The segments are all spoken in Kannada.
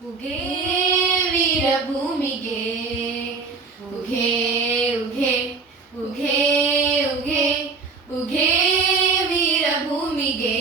ಉಘೇ ವೀರಭೂಮಿಗೆ, ಉಘೇ ಉಘೇ ಉಘೇ ಉಘೇ ಉಘೇ ವೀರಭೂಮಿಗೆ.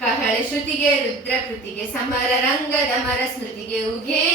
ಕಹಳೆ ಶ್ರುತಿಗೆ ರುದ್ರಕೃತಿಗೆ ಸಮರ ರಂಗದ ಮರ ಸ್ಮೃತಿಗೆ, ಉಘೇ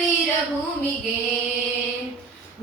ವೀರಭೂಮಿಗೆ.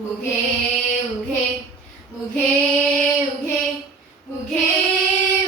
ಉಘೇ ಉಘೇ ಉಘೇ ಉಘೇ ಉಘೇ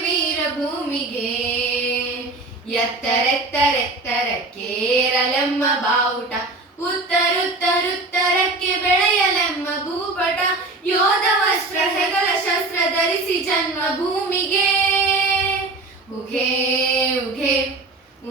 ವೀರಭೂಮಿಗೆ. ಎತ್ತರೆತ್ತರೆತ್ತರಕ್ಕೆ ಏರಲೆಮ್ಮ ಬಾವುಟ, ಉತ್ತರುತ್ತರುತ್ತರಕ್ಕೆ ಬೆಳೆಯಲೆಮ್ಮ ಭೂಪಟ. ಯೋಧ ವಸ್ತ್ರ ಹೆಗಲ ಶಸ್ತ್ರ ಧರಿಸಿ ಜನ್ಮಭೂಮಿಗೆ, ಉಘೇ ಉಘೇ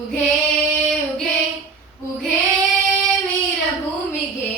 ಉಘೇ ಉಘೇ ಉಘೇ ವೀರಭೂಮಿಗೆ.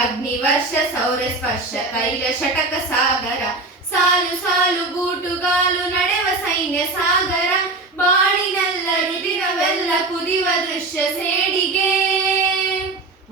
ಅಗ್ನಿವರ್ಷ ಸೌರ ಸ್ಪರ್ಶ ತೈಲ ಶಟಕ ಸಾಗರ, ಸಾಲು ಸಾಲು ಬೂಟುಗಾಲು ನಡೆವ ಸೈನ್ಯ ಸಾಗರ. ಬಾಳಿನೆಲ್ಲ ರುದಿರವೆಲ್ಲ ಕುದಿವ ದೃಶ್ಯ ಸೇಡಿಗೆ,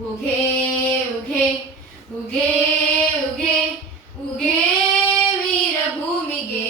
ಉಘೇ ಉಘೇ ಉಘೇ ಉಘೇ ಉಘೇ ವೀರಭೂಮಿಗೆ.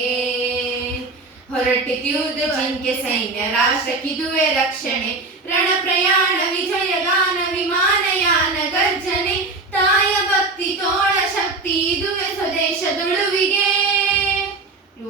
ಹೊರಟಿದ್ಯುದ್ಧ ಜಿಂಕೆ ಸೈನ್ಯ ರಾಷ್ಟ್ರಕ್ಕಿದುವೆ ರಕ್ಷಣೆ, ರಣ ಪ್ರಯಾಣ ವಿಜಯಗಾನ ವಿಮಾನಯಾನ ಗರ್ಜನೆ. ತಾಯ ಭಕ್ತಿ ತೋಳ ಶಕ್ತಿ ಇದುವೆ ಸ್ವದೇಶದುಳುವಿಗೆ,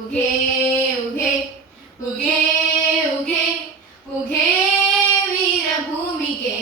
ಉಘೇ ಉಘೇ ಉಘೇ ಉಘೇ ಉಘೇ ವೀರಭೂಮಿಗೆ.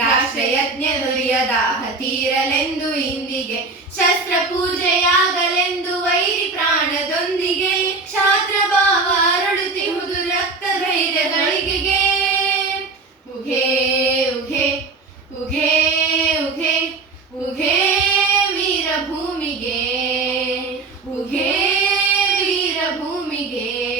ರಾಷ್ಟ್ರಯಜ್ಞ ದುರ್ಯದಾಹ ತೀರಲೆಂದು ಇಂದಿಗೆ, ಶಸ್ತ್ರ ಪೂಜೆಯಾಗಲೆಂದು